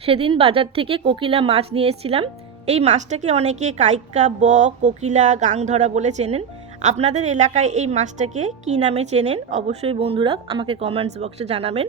সেদিন বাজার থেকে কোকিলা মাছ নিয়ে এসেছিলাম। এই মাছটাকে অনেকে কাইক্কা, বক, কোকিলা, গাংধরা বলে চেনেন। আপনাদের এলাকায় এই মাছটাকে কী নামে চেনেন অবশ্যই বন্ধুরা আমাকে কমেন্টস বক্সে জানাবেন।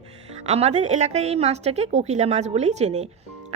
আমাদের এলাকায় এই মাছটাকে কোকিলা মাছ বলেই চেনে।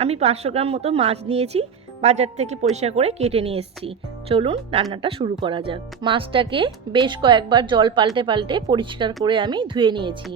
আমি 500 গ্রাম মতো মাছ নিয়েছি, বাজার থেকে পরিষ্কার করে কেটে নিয়ে এসেছি। চলুন রান্নাটা শুরু করা যাক। মাছটাকে বেশ কয়েকবার জল পাল্টে পাল্টে পরিষ্কার করে আমি ধুয়ে নিয়েছি।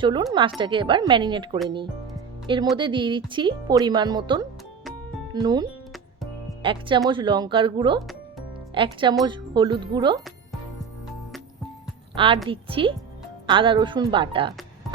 চলুন মাছটাকে এবার ম্যারিনেট করে নিই। এর মধ্যে দিয়ে দিচ্ছি পরিমাণ মতন নুন, 1 চামচ লঙ্কার গুঁড়ো, 1 চামচ হলুদ গুঁড়ো, আর দিচ্ছি আদা রসুন বাটা।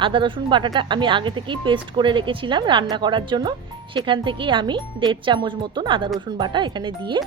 আদা রসুন বাটাটা আমি আগে থেকেই পেস্ট করে রেখেছিলাম রান্না করার জন্য, সেখান থেকেই আমি 1.5 চামচ মতন আদা রসুন বাটা এখানে দিয়ে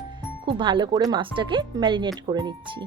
খুব ভালো করে মাছটাকে ম্যারিনেট করে নিচ্ছি।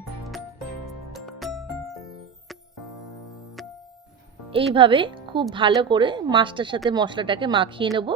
এইভাবে খুব ভালো করে মাছটার সাথে মশলাটাকে মাখিয়ে নেব,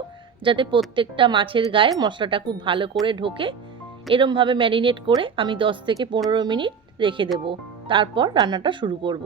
যাতে প্রত্যেকটা মাছের গায়ে মশলাটা খুব ভালো করে ঢোকে। এরমভাবে ম্যারিনেট করে আমি 10 থেকে 15 মিনিট রেখে দেব, তারপর রান্নাটা শুরু করব।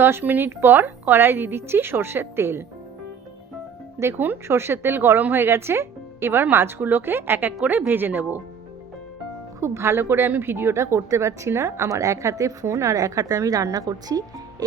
10 মিনিট পর কড়াই দিয়ে দিচ্ছি সর্ষের তেল। দেখুন সর্ষের তেল গরম হয়ে গেছে। এবার মাছগুলোকে এক এক করে ভেজে নেব। খুব ভালো করে আমি ভিডিওটা করতে পারছি না, আমার এক হাতে ফোন আর এক হাতে আমি রান্না করছি।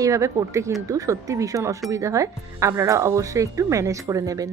এইভাবে করতে কিন্তু সত্যি ভীষণ অসুবিধা হয়, আপনারা অবশ্যই একটু ম্যানেজ করে নেবেন।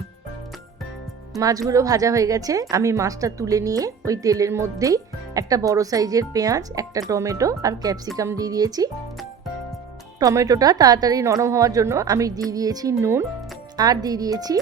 মাছগুলো ভাজা হয়ে গেছে, আমি মাছটা তুলে নিয়ে ওই তেলের মধ্যেই একটা বড় সাইজের পেঁয়াজ, একটা টমেটো আর ক্যাপসিকাম দিয়ে দিয়েছি। টমেটোটা তাড়াতাড়ি নরম হওয়ার জন্য আমি দিয়ে দিয়েছি নুন, আর দিয়ে দিয়েছি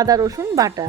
আদা রসুন বাটা।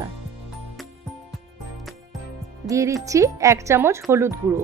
দিয়ে দিচ্ছি 1 চামচ হলুদ গুঁড়ো,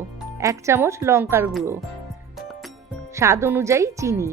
1 চামচ লঙ্কার গুঁড়ো, স্বাদ অনুযায়ী চিনি।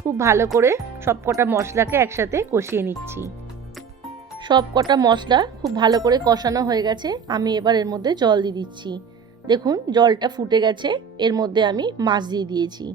খুব ভালো করে সবকটা মশলাকে একসাথে কষিয়ে নিচ্ছি। সবকটা মশলা খুব ভালো করে কষানো হয়ে গেছে, আমি এবার এর মধ্যে জল দিয়ে দিচ্ছি। দেখুন জলটা ফুটে গেছে, এর মধ্যে আমি মাছ দিয়ে দিয়েছি।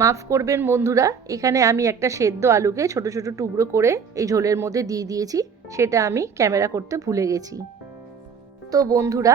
মাফ করবেন বন্ধুরা, এখানে আমি একটা সেদ্ধ আলুকে ছোট ছোট টুকরো করে এই ঝোলের মধ্যে দিয়ে দিয়েছি, সেটা আমি ক্যামেরা করতে ভুলে গেছি। তো বন্ধুরা,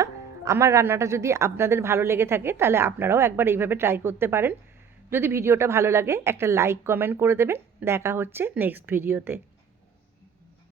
আমার রান্নাটা যদি আপনাদের ভালো লেগে থাকে তাহলে আপনারাও একবার এইভাবে ট্রাই করতে পারেন। যদি ভিডিওটা ভালো লাগে একটা লাইক কমেন্ট করে দেবেন। দেখা হচ্ছে নেক্সট ভিডিওতে।